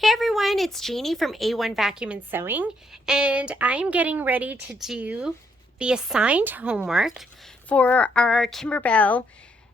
Hey everyone, it's Jeannie from A1 Vacuum and Sewing, and I'm getting ready to do the assigned homework for our Kimberbell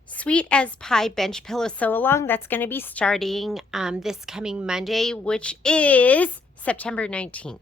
Sweet as Pie Bench Pillow Sew Along. That's going to be starting this coming Monday, which is September 19th.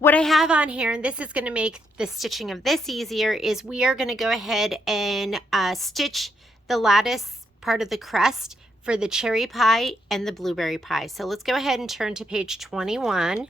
What I have on here, and this is going to make the stitching of this easier, is we are going to go ahead and stitch the lattice part of the crust for the cherry pie and the blueberry pie. So let's go ahead and turn to page 21.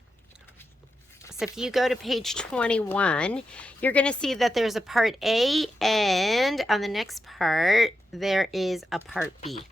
So if you go to page 21, you're going to see that there's a part A, and on the next part, there is a part B.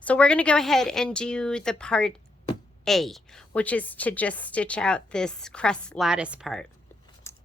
So we're going to go ahead and do the part A, which is to just stitch out this crust lattice part.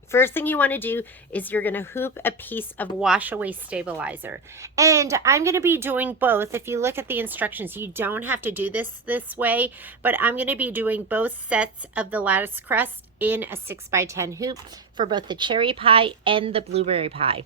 First thing you want to do is you're going to hoop a piece of wash away stabilizer. And I'm going to be doing both. If you look at the instructions, you don't have to do this way, but I'm going to be doing both sets of the lattice crust in a 6x10 hoop for both the cherry pie and the blueberry pie.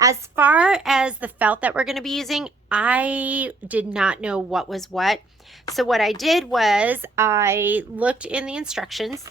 As far as the felt that we're going to be using, I did not know what was what. So what I did was I looked in the instructions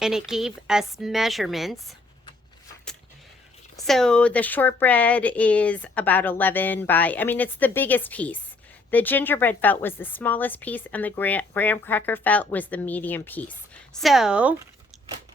and it gave us measurements. So the shortbread is about 11 by, it's the biggest piece. The gingerbread felt was the smallest piece, and the graham cracker felt was the medium piece. So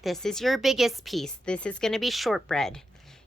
this is your biggest piece. This is going to be shortbread.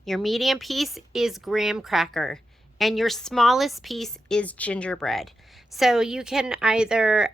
Your medium piece is graham cracker, and your smallest piece is gingerbread. So you can either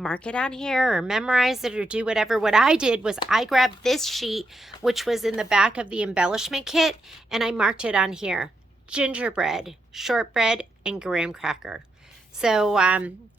mark it on here or memorize it or do whatever. What I did was I grabbed this sheet, which was in the back of the embellishment kit, and I marked it on here: gingerbread, shortbread, and graham cracker. So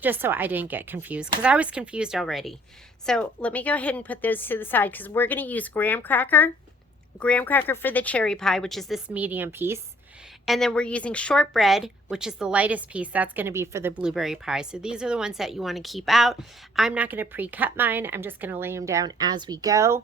just so I didn't get confused, because I was confused already. So let me go ahead and put those to the side, because we're going to use graham cracker for the cherry pie, which is this medium piece. And then we're using shortbread, which is the lightest piece. That's going to be for the blueberry pie. So these are the ones that you want to keep out. I'm not going to pre-cut mine. I'm just going to lay them down as we go.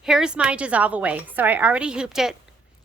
Here's my dissolve away. So I already hooped it.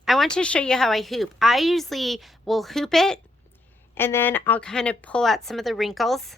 I want to show you how I hoop. I usually will hoop it, and then I'll kind of pull out some of the wrinkles.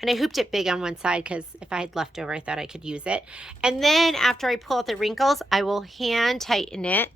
And I hooped it big on one side because if I had leftover, I thought I could use it. And then after I pull out the wrinkles, I will hand tighten it.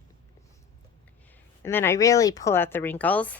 And then I really pull out the wrinkles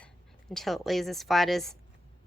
until it lays as flat as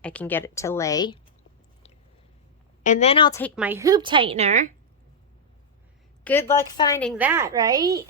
I can get it to lay. And then I'll take my hoop tightener. Good luck finding that, right?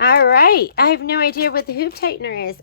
All right. I have no idea what the hoop tightener is.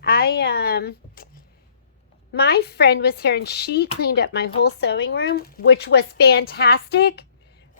My friend was here and she cleaned up my whole sewing room, which was fantastic,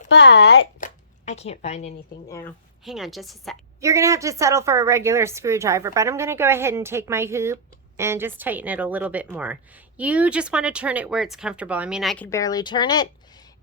but I can't find anything now. Hang on just a sec. You're going to have to settle for a regular screwdriver, but I'm going to go ahead and take my hoop and just tighten it a little bit more. You just want to turn it where it's comfortable. I could barely turn it,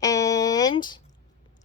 and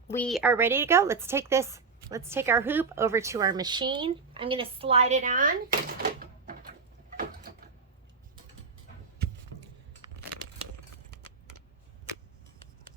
we are ready to go. Let's take our hoop over to our machine. I'm going to slide it on.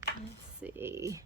Let's see.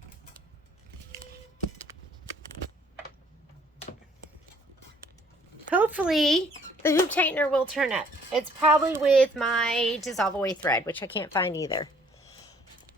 Hopefully the hoop tightener will turn up. It's probably with my dissolve away thread, which I can't find either.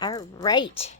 All right.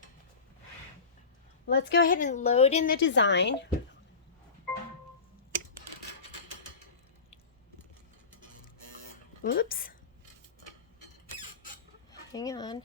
Let's go ahead and load in the design. Oops. Hang on.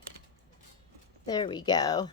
There we go.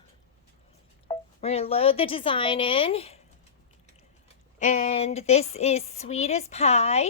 We're going to load the design in. And this is Sweet as Pie.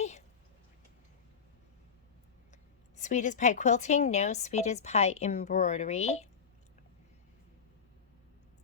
Sweet as Pie quilting, no Sweet as Pie embroidery.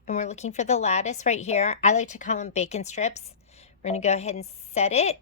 And we're looking for the lattice right here. I like to call them bacon strips. We're going to go ahead and set it.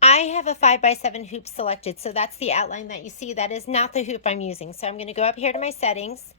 I have a 5x7 hoop selected, so that's the outline that you see. That is not the hoop I'm using. So I'm going to go up here to my settings.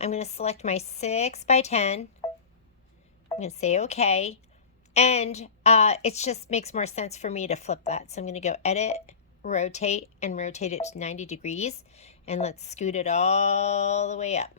I'm going to select my 6x10. I'm going to say okay. And it just makes more sense for me to flip that. So I'm going to go edit, rotate, and rotate it to 90 degrees. And let's scoot it all the way up.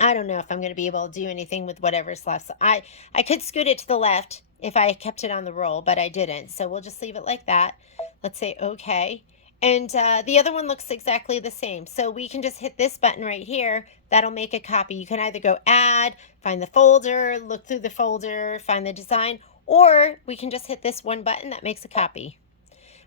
I don't know if I'm going to be able to do anything with whatever's left. So I could scoot it to the left if I kept it on the roll, but I didn't. So we'll just leave it like that. Let's say okay. And the other one looks exactly the same. So we can just hit this button right here. That'll make a copy. You can either go add, find the folder, look through the folder, find the design, or we can just hit this one button that makes a copy.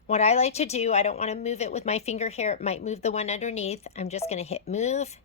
What I like to do, I don't want to move it with my finger here. It might move the one underneath. I'm just going to hit move,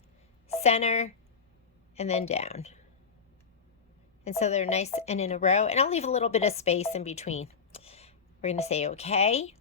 center, and then down. And so they're nice and in a row. And I'll leave a little bit of space in between. We're going to say okay.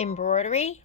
Embroidery.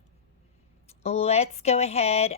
Let's go ahead.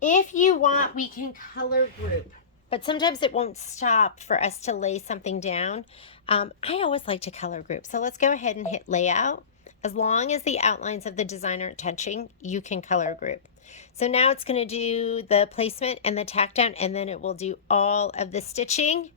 If you want, we can color group, but sometimes it won't stop for us to lay something down. I always like to color group. So let's go ahead and hit layout. As long as the outlines of the design aren't touching, you can color group. So now it's going to do the placement and the tack down, and then it will do all of the stitching.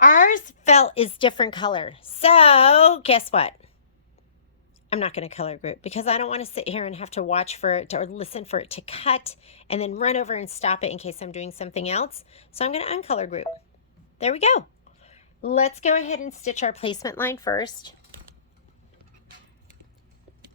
Ours felt is different color. So guess what? I'm not going to color group because I don't want to sit here and have to watch for it or listen for it to cut and then run over and stop it in case I'm doing something else. So I'm going to uncolor group. There we go. Let's go ahead and stitch our placement line first.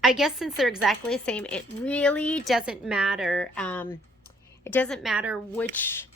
I guess since they're exactly the same, it really doesn't matter. It doesn't matter which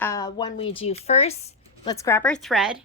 one we do first. Let's grab our thread.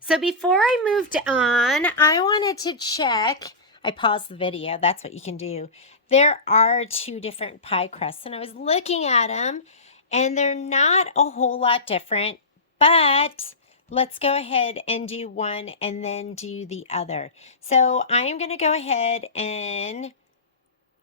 So before I moved on, I wanted to check. I paused the video. That's what you can do. There are two different pie crusts, and I was looking at them, and they're not a whole lot different, but let's go ahead and do one and then do the other. So I'm going to go ahead and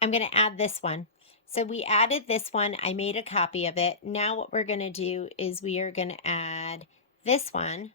I'm going to add this one. So we added this one. I made a copy of it. Now what we're going to do is we are going to add this one.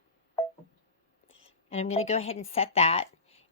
And I'm going to go ahead and set that.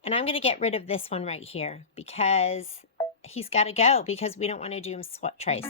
And I'm going to get rid of this one right here because he's got to go because we don't want to do him twice.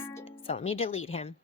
So let me delete him.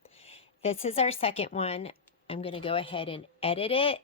This is our second one. I'm going to go ahead and edit it,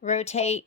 rotate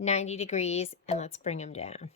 90 degrees, and let's bring him down.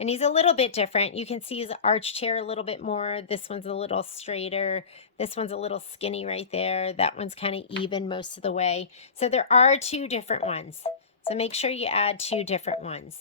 And he's a little bit different. You can see his arched here a little bit more. This one's a little straighter. This one's a little skinny right there. That one's kind of even most of the way. So there are two different ones. So make sure you add two different ones.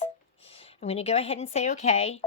I'm going to go ahead and say okay.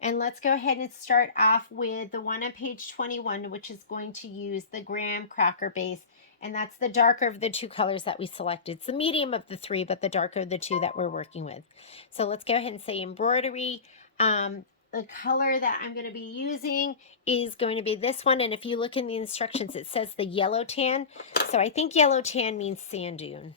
And let's go ahead and start off with the one on page 21, which is going to use the graham cracker base. And that's the darker of the two colors that we selected. It's the medium of the three, but the darker of the two that we're working with. So let's go ahead and say embroidery. The color that I'm going to be using is going to be this one. And if you look in the instructions, it says the yellow tan. So I think yellow tan means sand dune.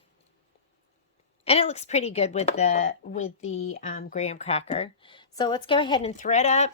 And it looks pretty good with the graham cracker. So let's go ahead and thread up.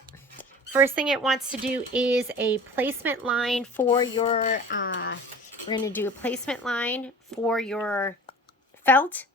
First thing it wants to do is a placement line for your, we're going to do a placement line for your felt.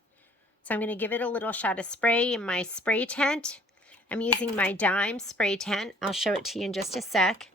So I'm going to give it a little shot of spray in my spray tent. I'm using my dime spray tent. I'll show it to you in just a sec.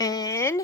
And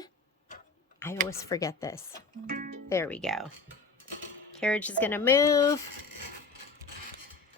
I always forget this. There we go. Carriage is going to move.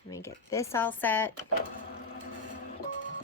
Let me get this all set.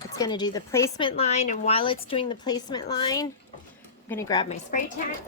It's going to do the placement line, and while it's doing the placement line, I'm going to grab my spray tent.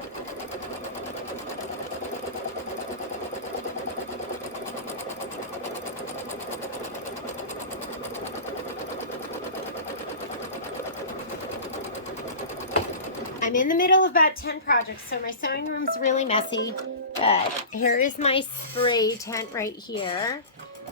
I'm in the middle of about 10 projects, so my sewing room's really messy, but here is my spray tent right here,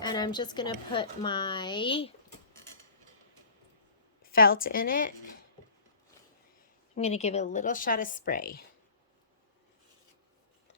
and I'm just going to put my felt in it. I'm going to give it a little shot of spray.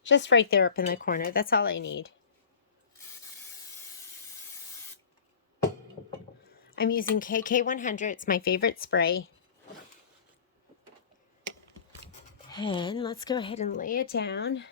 Just right there up in the corner. That's all I need. I'm using KK100. It's my favorite spray. And let's go ahead and lay it down.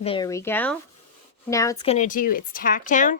There we go. Now it's going to do its tack down.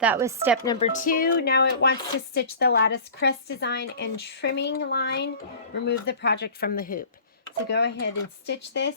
That was step number 2. Now it wants to stitch the lattice crest design and trimming line. Remove the project from the hoop. So go ahead and stitch this.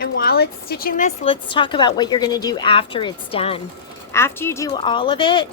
And while it's stitching this, let's talk about what you're going to do after it's done. After you do all of it,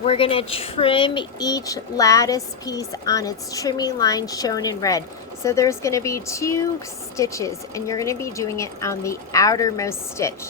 we're going to trim each lattice piece on its trimming line shown in red. So there's going to be 2 stitches, and you're going to be doing it on the outermost stitch.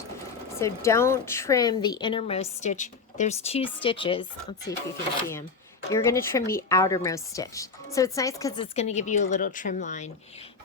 So don't trim the innermost stitch. There's 2 stitches. Let's see if you can see them. You're going to trim the outermost stitch. So it's nice because it's going to give you a little trim line.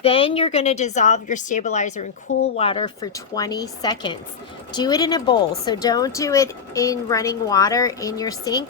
Then you're going to dissolve your stabilizer in cool water for 20 seconds. Do it in a bowl, so don't do it in running water in your sink,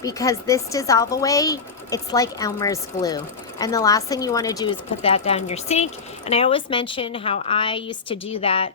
because this dissolve away, it's like Elmer's glue. And the last thing you want to do is put that down your sink. And I always mention how I used to do that.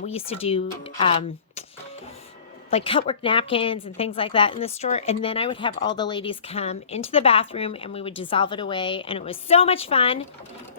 We used to do like cutwork napkins and things like that in the store, and then I would have all the ladies come into the bathroom and we would dissolve it away, and it was so much fun.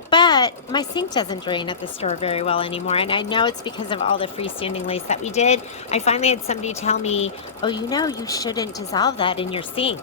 But my sink doesn't drain at the store very well anymore, and I know it's because of all the freestanding lace that we did. I finally had somebody tell me, oh, you know, you shouldn't dissolve that in your sink.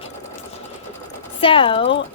So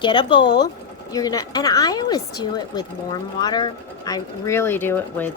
get a bowl. You're gonna, and I always do it with warm water. I really do it with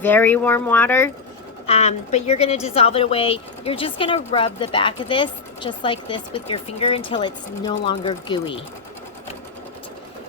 very warm water. But you're going to dissolve it away. You're just going to rub the back of this just like this with your finger until it's no longer gooey.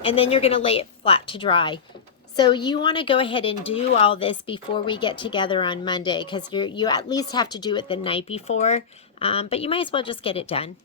And then you're going to lay it flat to dry. So you want to go ahead and do all this before we get together on Monday, because you at least have to do it the night before. But you might as well just get it done.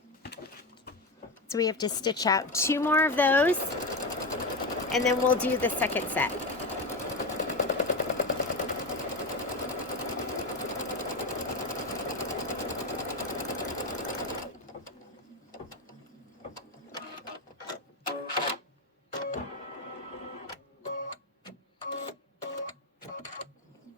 So we have to stitch out 2 more of those, and then we'll do the second set.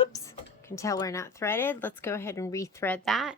Oops, can tell we're not threaded. Let's go ahead and rethread that.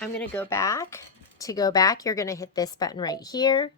I'm going to go back. To go back, you're going to hit this button right here.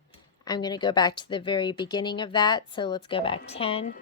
I'm going to go back to the very beginning of that. So let's go back 10.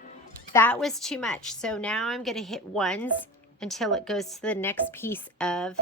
That was too much. So now I'm going to hit ones until it goes to the next piece of,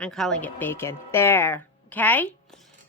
I'm calling it bacon. There. Okay.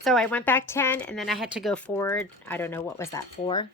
So I went back 10 and then I had to go forward. I don't know, what was that for?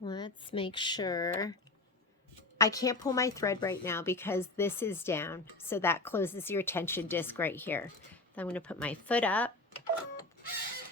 Let's make sure. I can't pull my thread right now because this is down. So that closes your tension disc right here. I'm going to put my foot up.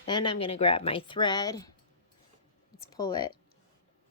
Then I'm going to grab my thread. Let's pull it.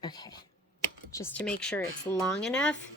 Okay. Just to make sure it's long enough.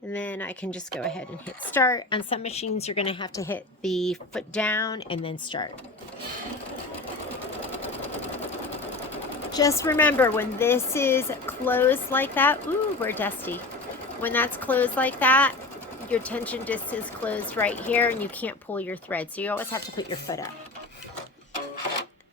And then I can just go ahead and hit start. On some machines, you're going to have to hit the foot down and then start. Just remember, when this is closed like that, ooh, we're dusty. When that's closed like that, your tension disc is closed right here and you can't pull your thread. So you always have to put your foot up.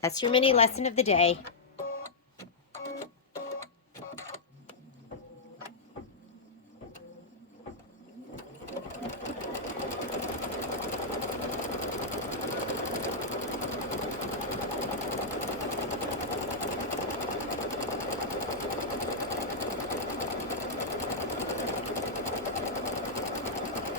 That's your mini lesson of the day.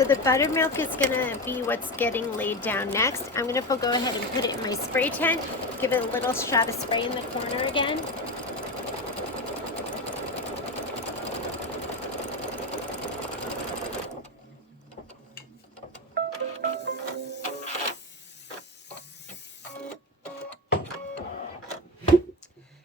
So the buttermilk is gonna be what's getting laid down next. I'm gonna go ahead and put it in my spray tent, give it a little shot of spray in the corner again.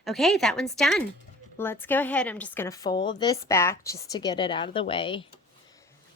Okay, that one's done. Let's go ahead. I'm just gonna fold this back just to get it out of the way.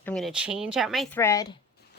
I'm gonna change out my thread.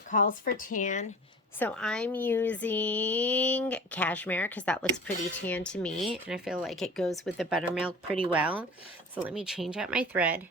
Calls for tan. So I'm using cashmere because that looks pretty tan to me, and I feel like it goes with the buttermilk pretty well. So let me change out my thread.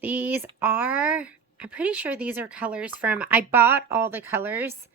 These are, I'm pretty sure these are colors from, I bought all the colors.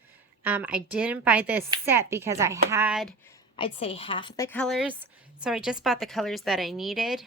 I didn't buy this set because I had, I'd say half of the colors. So I just bought the colors that I needed.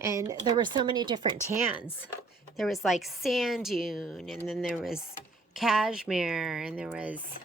And there were so many different tans. There was like sand dune, and then there was cashmere, and there was,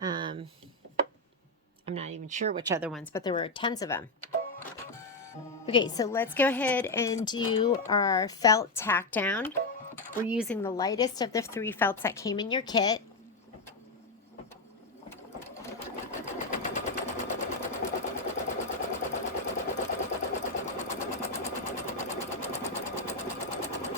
I'm not even sure which other ones, but there were tons of them. Okay, so let's go ahead and do our felt tack down. We're using the lightest of the 3 felts that came in your kit.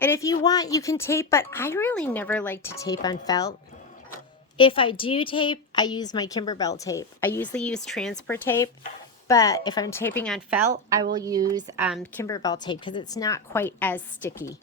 And if you want, you can tape, but I really never like to tape on felt. If I do tape, I use my Kimberbell tape. I usually use transfer tape, but if I'm taping on felt, I will use Kimberbell tape because it's not quite as sticky.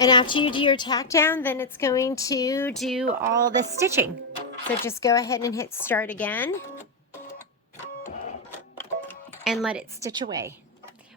And after you do your tack down, then it's going to do all the stitching. So just go ahead and hit start again and let it stitch away.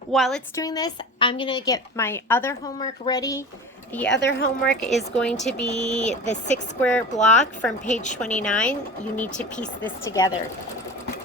While it's doing this, I'm gonna get my other homework ready. The other homework is going to be the 6 square block from page 29. You need to piece this together.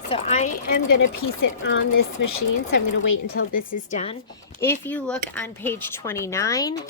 So I am gonna piece it on this machine, so I'm gonna wait until this is done. If you look on page 29,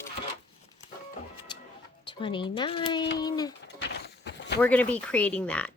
we're going to be creating that.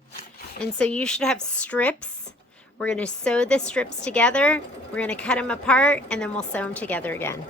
And so you should have strips. We're going to sew the strips together. We're going to cut them apart, and then we'll sew them together again.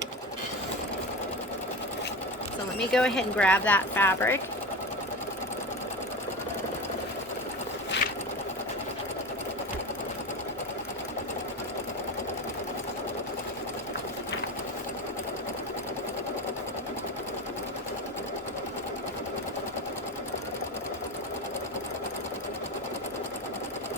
So let me go ahead and grab that fabric.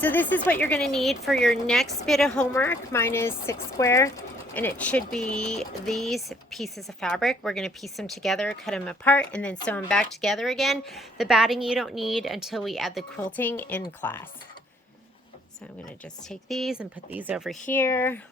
So this is what you're going to need for your next bit of homework. Mine is 6 square, and it should be these pieces of fabric. We're going to piece them together, cut them apart, and then sew them back together again. The batting you don't need until we add the quilting in class. So I'm going to just take these and put these over here.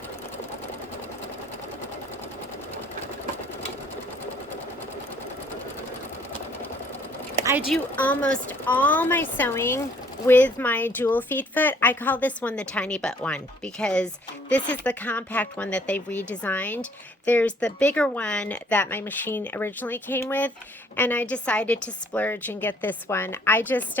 I do almost all my sewing with my dual feed foot. I call this one the tiny butt one because this is the compact one that they redesigned. There's the bigger one that my machine originally came with, and I decided to splurge and get this one. I just,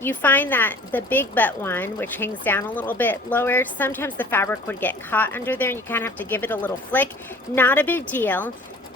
you find that the big butt one, which hangs down a little bit lower, sometimes the fabric would get caught under there and you kind of have to give it a little flick. Not a big deal.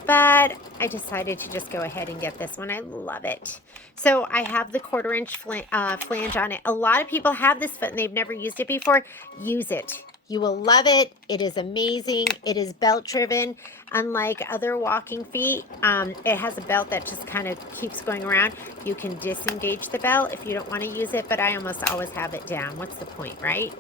But I decided to just go ahead and get this one. I love it. So I have the 1/4 inch flange on it. A lot of people have this foot and they've never used it before. Use it. You will love it. It is amazing. It is belt driven. Unlike other walking feet, it has a belt that just kind of keeps going around. You can disengage the belt if you don't want to use it, but I almost always have it down. What's the point, right?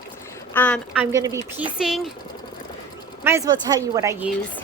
I'm going to be piecing. Might as well tell you what I use.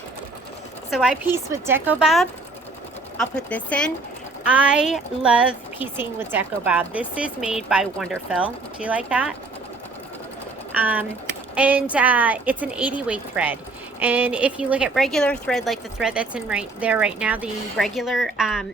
So I piece with Deco Bob. I'll put this in. I love piecing with Deco Bob. This is made by Wonderful. Do you like that? It's an 80 weight thread. And if you look at regular thread, like the thread that's in right there right now, the regular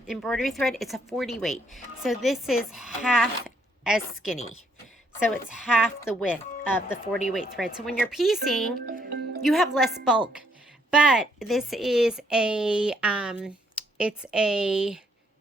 embroidery thread, it's a 40 weight. So this is half as skinny. So it's half the width of the 40 weight thread. So when you're piecing, you have less bulk. But this is it's a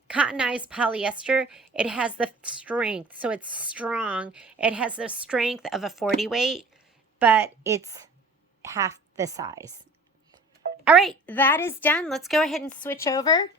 cottonized polyester. It has the strength, so it's strong. It has the strength of a 40 weight, but it's half the size. All right, that is done. Let's go ahead and switch over.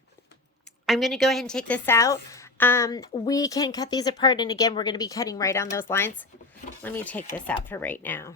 I'm going to go ahead and take this out. We can cut these apart, and again, we're going to be cutting right on those lines. Let me take this out for right now.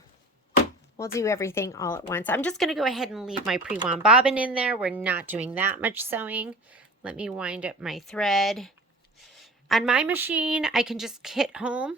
We'll do everything all at once. I'm just going to go ahead and leave my pre-wound bobbin in there. We're not doing that much sewing. Let me wind up my thread. On my machine, I can just kit home.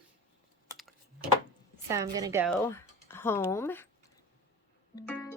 So I'm going to go home.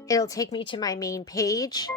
It'll take me to my main page.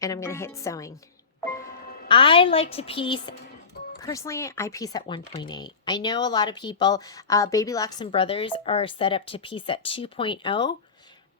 And I'm going to hit sewing. I like to piece. Personally, I piece at 1.8. I know a lot of people, Baby Locks and Brothers, are set up to piece at 2.0.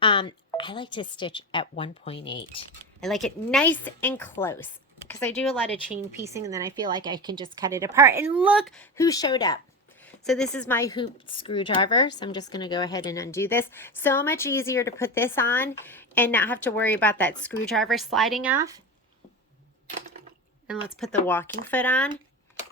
I like to stitch at 1.8. I like it nice and close because I do a lot of chain piecing and then I feel like I can just cut it apart. And look who showed up. So this is my hoop screwdriver. So I'm just going to go ahead and undo this. So much easier to put this on and not have to worry about that screwdriver sliding off. And let's put the walking foot on.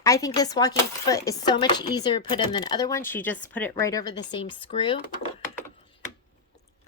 I think this walking foot is so much easier to put in than other ones. You just put it right over the same screw.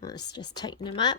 Let's just tighten them up.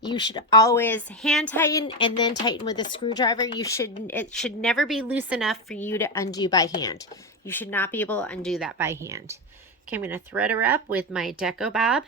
You should always hand tighten and then tighten with a screwdriver. It should never be loose enough for you to undo by hand. You should not be able to undo that by hand. Okay, I'm going to thread her up with my Deco Bob.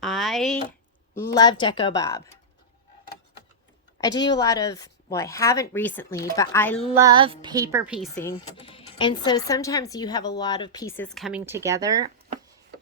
I love Deco Bob. I do a lot of, well, I haven't recently, but I love paper piecing. And so sometimes you have a lot of pieces coming together.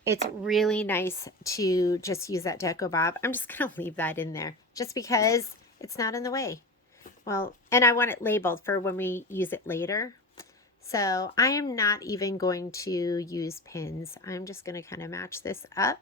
It's really nice to just use that Deco Bob. I'm just going to leave that in there just because it's not in the way. Well, and I want it labeled for when we use it later. So I am not even going to use pins. I'm just going to kind of match this up.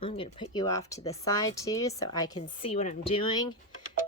I'm going to put you off to the side too so I can see what I'm doing.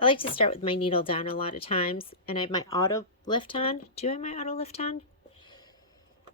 I like to start with my needle down a lot of times. And I have my auto lift on. Do I have my auto lift on?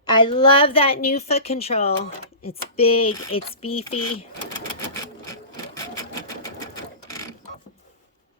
I love that new foot control. It's big. It's beefy.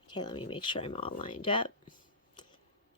Okay, let me make sure I'm all lined up.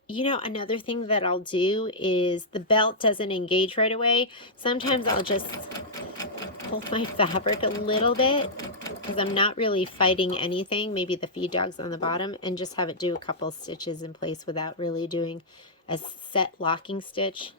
You know, another thing that I'll do is the belt doesn't engage right away. Sometimes I'll just pull my fabric a little bit because I'm not really fighting anything, maybe the feed dogs on the bottom, and just have it do a couple stitches in place without really doing a set locking stitch.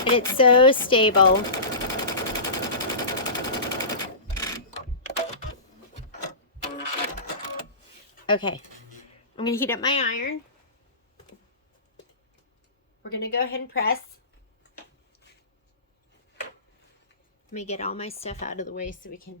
And it's so stable. Okay, I'm going to heat up my iron. We're going to go ahead and press. Let me get all my stuff out of the way so we can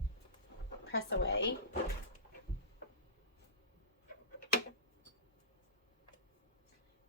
press away.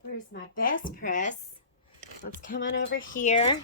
Where's my best press? Let's come on over here.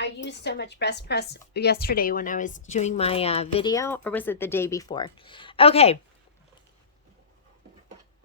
I used so much best press yesterday when I was doing my video, or was it the day before? Okay.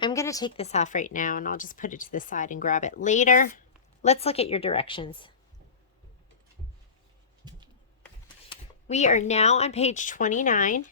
I'm going to take this off right now, and I'll just put it to the side and grab it later. Let's look at your directions. We are now on page 29.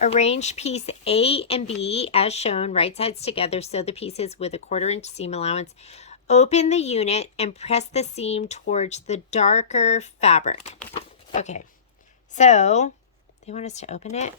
Arrange piece A and B as shown, right sides together, sew the pieces with a 1/4 inch seam allowance. Open the unit and press the seam towards the darker fabric. Okay, so they want us to open it.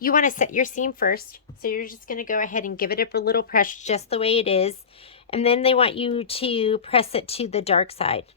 You want to set your seam first, so you're just going to go ahead and give it a little press just the way it is, and then they want you to press it to the dark side.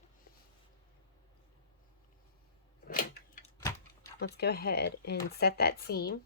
Let's go ahead and set that seam.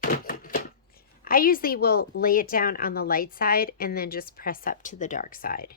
I usually will lay it down on the light side and then just press up to the dark side.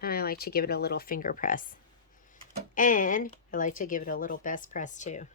And I like to give it a little finger press. And I like to give it a little best press too.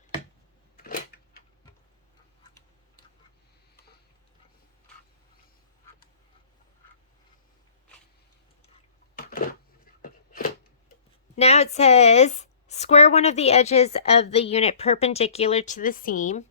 Now it says, square one of the edges of the unit perpendicular to the seam.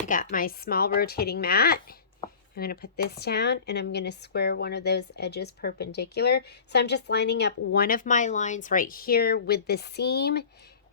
I got my small rotating mat. I'm going to put this down and I'm going to square one of those edges perpendicular. So I'm just lining up one of my lines right here with the seam,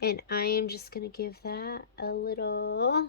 and I am just going to give that a little.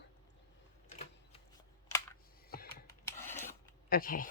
Okay,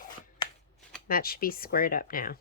that should be squared up now.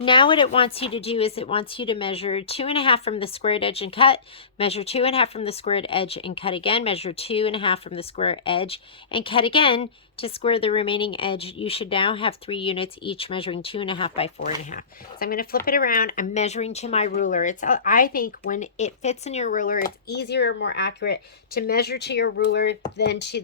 Now what it wants you to do is it wants you to measure 2.5 from the squared edge and cut, measure 2.5 from the squared edge and cut again, measure 2.5 from the square edge and cut again. To square the remaining edge, you should now have 3 units, each measuring 2.5 by 4.5. So I'm going to flip it around. I'm measuring to my ruler. I think when it fits in your ruler, it's easier and more accurate to measure to your ruler than to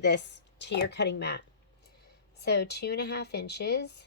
your cutting mat. So 2.5 inches.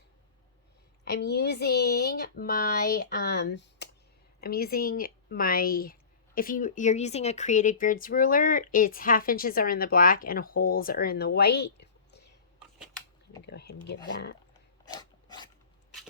I'm using my, if you're using a Creative Grids ruler, it's 1/2 inches are in the black and holes are in the white. I'm going to go ahead and give that.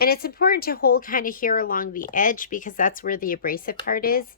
And it's important to hold kind of here along the edge because that's where the abrasive part is.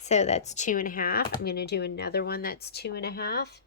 So that's 2.5. I'm going to do another one that's 2.5.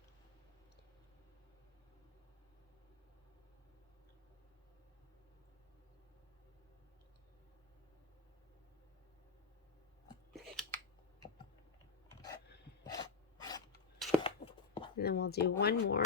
And then we'll do one more.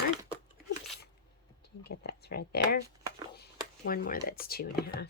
Oops, didn't get that thread there. One more that's 2.5.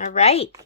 All right.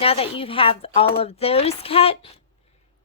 Now that you have all of those cut,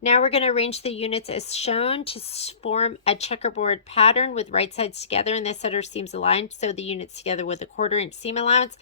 now we're going to arrange the units as shown to form a checkerboard pattern with right sides together and the center seams aligned. Sew the units together with a 1/4 inch seam allowance.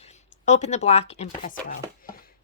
Open the block and press well.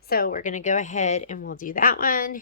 So we're going to go ahead and we'll do that one.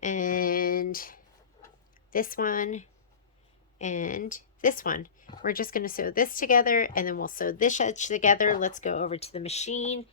And this one. And this one. We're just going to sew this together and then we'll sew this edge together. Let's go over to the machine.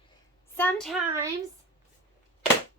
Sometimes,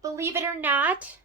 believe it or not,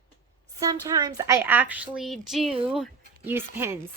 sometimes I actually do use pins.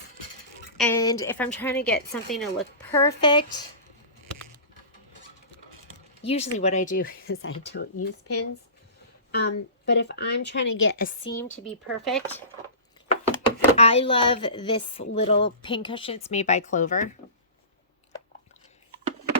And if I'm trying to get something to look perfect, usually what I do is I don't use pins. But if I'm trying to get a seam to be perfect, I love this little pin cushion. It's made by Clover.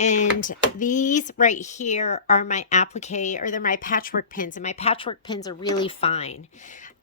And these right here are my applique, or they're my patchwork pins, and my patchwork pins are really fine.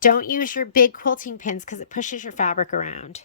Don't use your big quilting pins because it pushes your fabric around.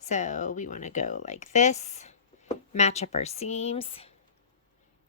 So we want to go like this, match up our seams,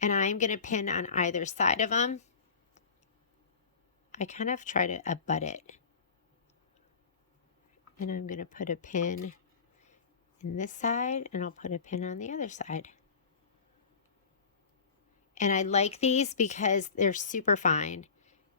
and I'm going to pin on either side of them. I kind of try to abut it. And I'm going to put a pin in this side, and I'll put a pin on the other side. And I like these because they're super fine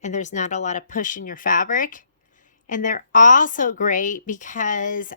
and there's not a lot of push in your fabric. And they're also great because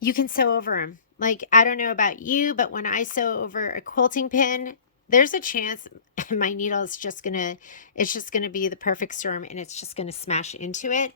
you can sew over them. Like, I don't know about you, but when I sew over a quilting pin, there's a chance my needle is just gonna, it's just gonna be the perfect storm and it's just gonna smash into it.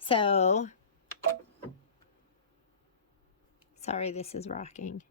So, sorry, this is rocking.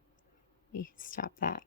Let me stop that.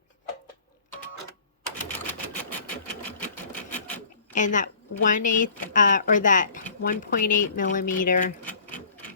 And that 1/8 or that 1.8 millimeter,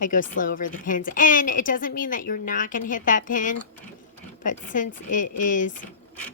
I go slow over the pins. And it doesn't mean that you're not going to hit that pin, but since it is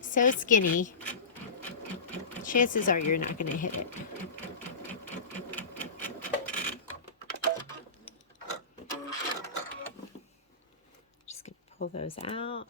so skinny, chances are you're not going to hit it. Just going to pull those out,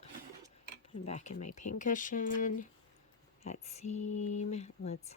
put them back in my pin cushion. That seam, let's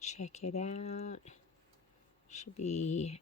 check it out. Should be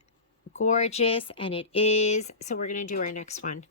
gorgeous, and it is. So we're going to do our next one.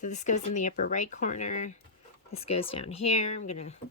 So this goes in the upper right corner. This goes down here. I'm going to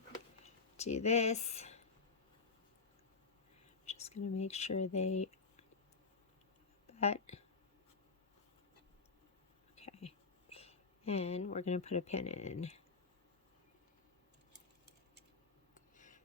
do this. Just going to make sure they butt. Okay. And we're going to put a pin in.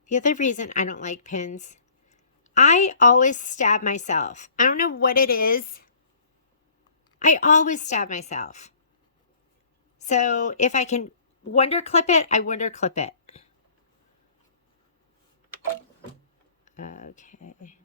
The other reason I don't like pins, I always stab myself. I don't know what it is. I always stab myself. So if I can wonder clip it, I wonder clip it. Okay.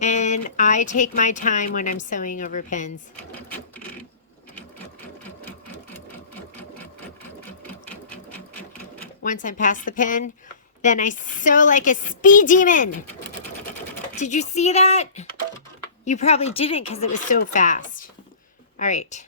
And I take my time when I'm sewing over pins. Once I'm past the pin, then I sew like a speed demon. Did you see that? You probably didn't because it was so fast. All right.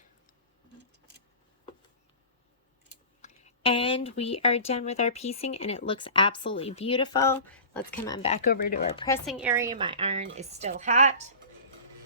And we are done with our piecing, and it looks absolutely beautiful. Let's come on back over to our pressing area. My iron is still hot.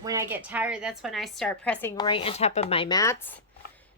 When I get tired, that's when I start pressing right on top of my mats,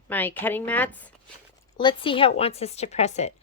my cutting mats. Let's see how it wants us to press it.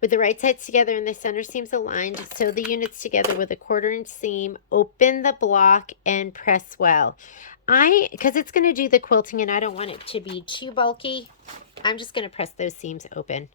With the right sides together and the center seams aligned, sew the units together with a 1/4 inch seam, open the block, and press well. Because it's going to do the quilting and I don't want it to be too bulky, I'm just going to press those seams open.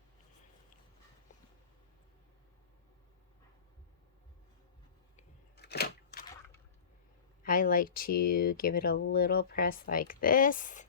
I like to give it a little press like this.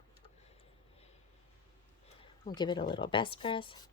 We'll give it a little best press.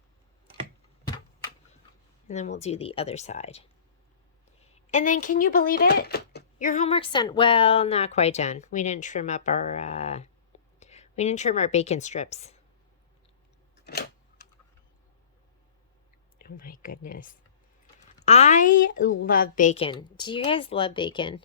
And then we'll do the other side. And then, can you believe it? Your homework's done. Well, not quite done. We didn't trim up our, bacon strips. Oh my goodness. I love bacon. Do you guys love bacon?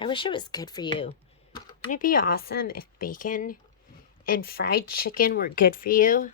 I wish it was good for you. Wouldn't it be awesome if bacon and fried chicken were good for you?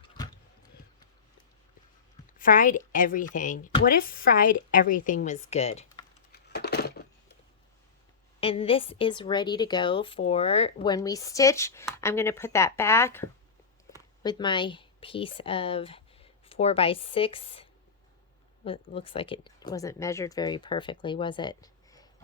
Fried everything. What if fried everything was good? And this is ready to go for when we stitch. I'm going to put that back with my piece of 4x6. It looks like it wasn't measured very perfectly, was it?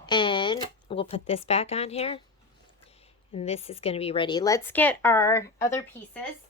And we'll put this back on here. And this is going to be ready. Let's get our other pieces.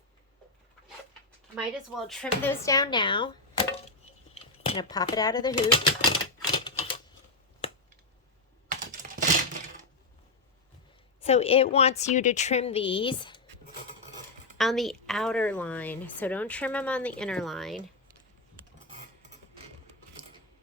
Might as well trim those down now. I'm going to pop it out of the hoop. So it wants you to trim these on the outer line. So don't trim them on the inner line.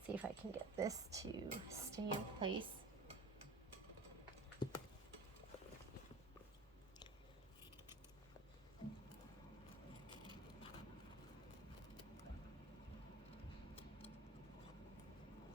See if I can get this to stay in place.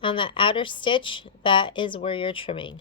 on the outer stitch, that is where you're trimming.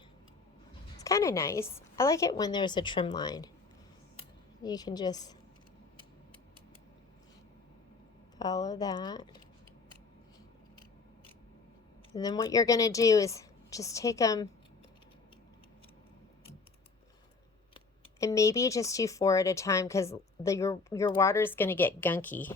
It's kind of nice. I like it when there's a trim line. You can just follow that. And then what you're going to do is just take them and maybe just do 4 at a time because your water is going to get gunky.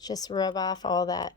Just rub off all that.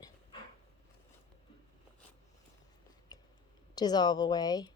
Dissolve away.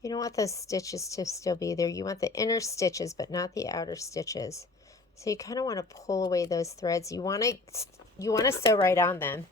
You don't want those stitches to still be there. You want the inner stitches, but not the outer stitches. So you kind of want to pull away those threads. You want to sew right on them.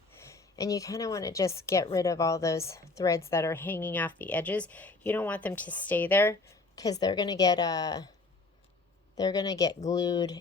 And you kind of want to just get rid of all those threads that are hanging off the edges. You don't want them to stay there because they're going to get glued,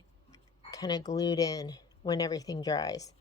kind of glued in when everything dries.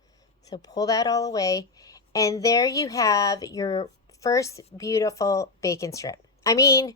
So pull that all away. And there you have your first beautiful bacon strip. I mean,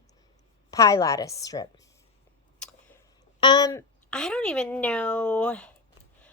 pie lattice strip. I don't even know.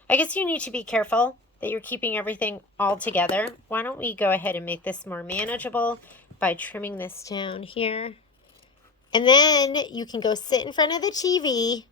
I guess you need to be careful that you're keeping everything all together. Why don't we go ahead and make this more manageable by trimming this down here. And then you can go sit in front of the TV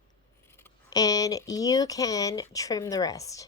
and you can trim the rest.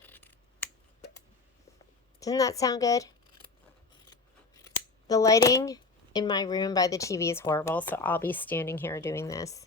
Doesn't that sound good? The lighting in my room by the TV is horrible, so I'll be standing here doing this.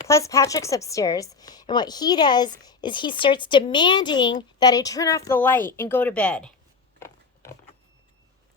Plus, Patrick's upstairs, and what he does is he starts demanding that I turn off the light and go to bed.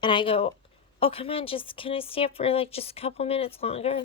And I go, oh, come on, can I stay up for like just a couple minutes longer?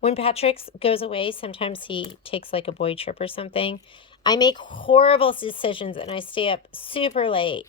When Patrick goes away, sometimes he takes like a boy trip or something. I make horrible decisions and I stay up super late.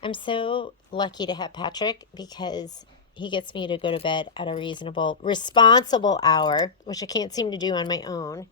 I'm so lucky to have Patrick because he gets me to go to bed at a reasonable, responsible hour, which I can't seem to do on my own.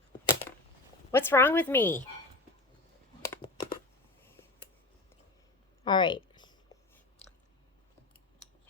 What's wrong with me? All right.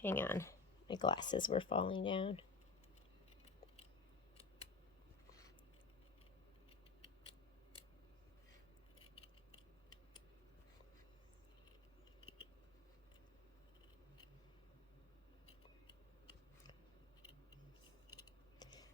Hang on. My glasses were falling down.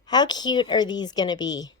How cute are these going to be?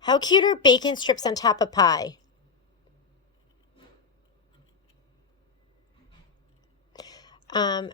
How cute are bacon strips on top of pie? One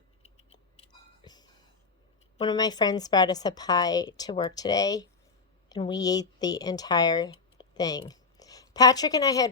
of my friends brought us a pie to work today, and we ate the entire thing. Patrick and I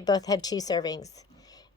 both had 2 servings.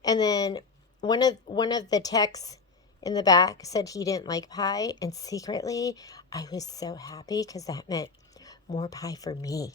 And then one of the techs in the back said he didn't like pie, and secretly I was so happy because that meant more pie for me.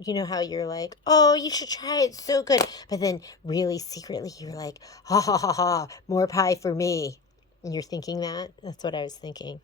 You know how you're like, oh, you should try it, it's so good. But then really secretly you're like, ha ha ha ha, more pie for me. And you're thinking that? That's what I was thinking.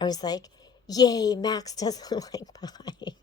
I was like, yay, Max doesn't like pie.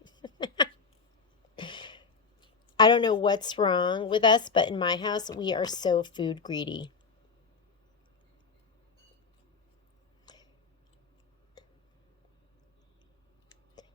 I don't know what's wrong with us, but in my house, we are so food greedy.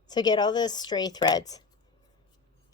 So get all those stray threads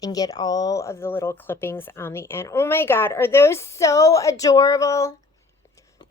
and get all of the little clippings on the end. Oh my God, are those so adorable?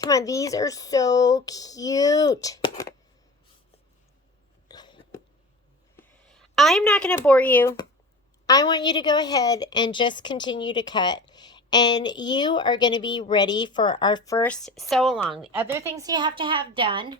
Come on, these are so cute. I'm not going to bore you. I want you to go ahead and just continue to cut. And you are going to be ready for our first sew along. The other things you have to have done,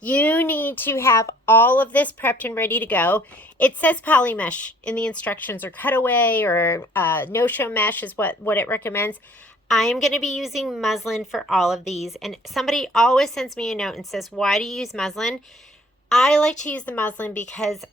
you need to have all of this prepped and ready to go. It says poly mesh in the instructions, or cutaway, or no-show mesh is what it recommends. I am going to be using muslin for all of these. And somebody always sends me a note and says, why do you use muslin? I like to use the muslin because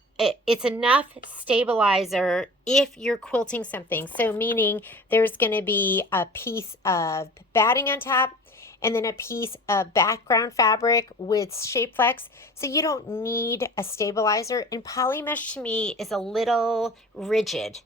it's enough stabilizer if you're quilting something. So meaning there's going to be a piece of batting on top, and then a piece of background fabric with Shape Flex. So you don't need a stabilizer. And poly mesh to me is a little rigid.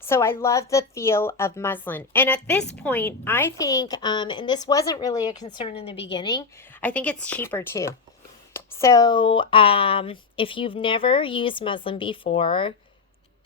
So I love the feel of muslin. And at this point, I think, and this wasn't really a concern in the beginning, I think it's cheaper too. So if you've never used muslin before,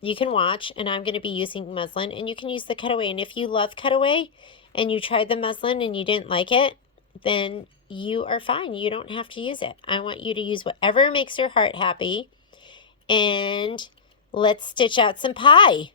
you can watch, and I'm going to be using muslin, and you can use the cutaway. And if you love cutaway and you tried the muslin and you didn't like it, then you are fine. You don't have to use it. I want you to use whatever makes your heart happy, and let's stitch out some pie.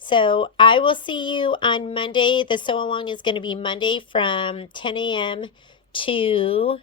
So I will see you on Monday. The sew along is going to be Monday from 10 a.m. to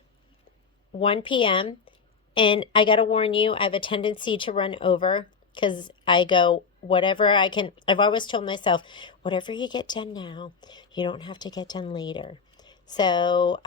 1 p.m. And I got to warn you, I have a tendency to run over because I go whatever I can. I've always told myself, whatever you get done now, you don't have to get done later. So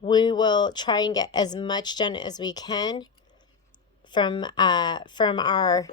we will try and get as much done as we can from our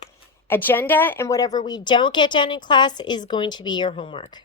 agenda, and whatever we don't get done in class is going to be your homework.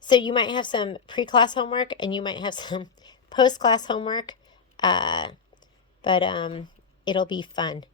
So you might have some pre-class homework and you might have some post-class homework, but it'll be fun.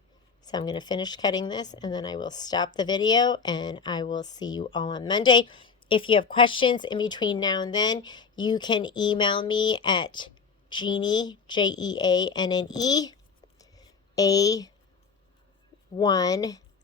So I'm going to finish cutting this, and then I will stop the video, and I will see you all on Monday. If you have questions in between now and then, you can email me at Jeannie, Jeanne, A1,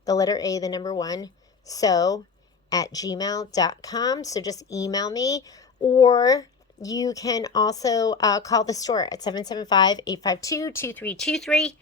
the letter A, the number 1, sew at gmail.com. So just email me, or you can also call the store at 775-852-2323.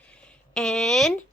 And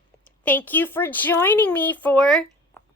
thank you for joining me for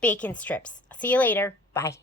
bacon strips. See you later. Bye.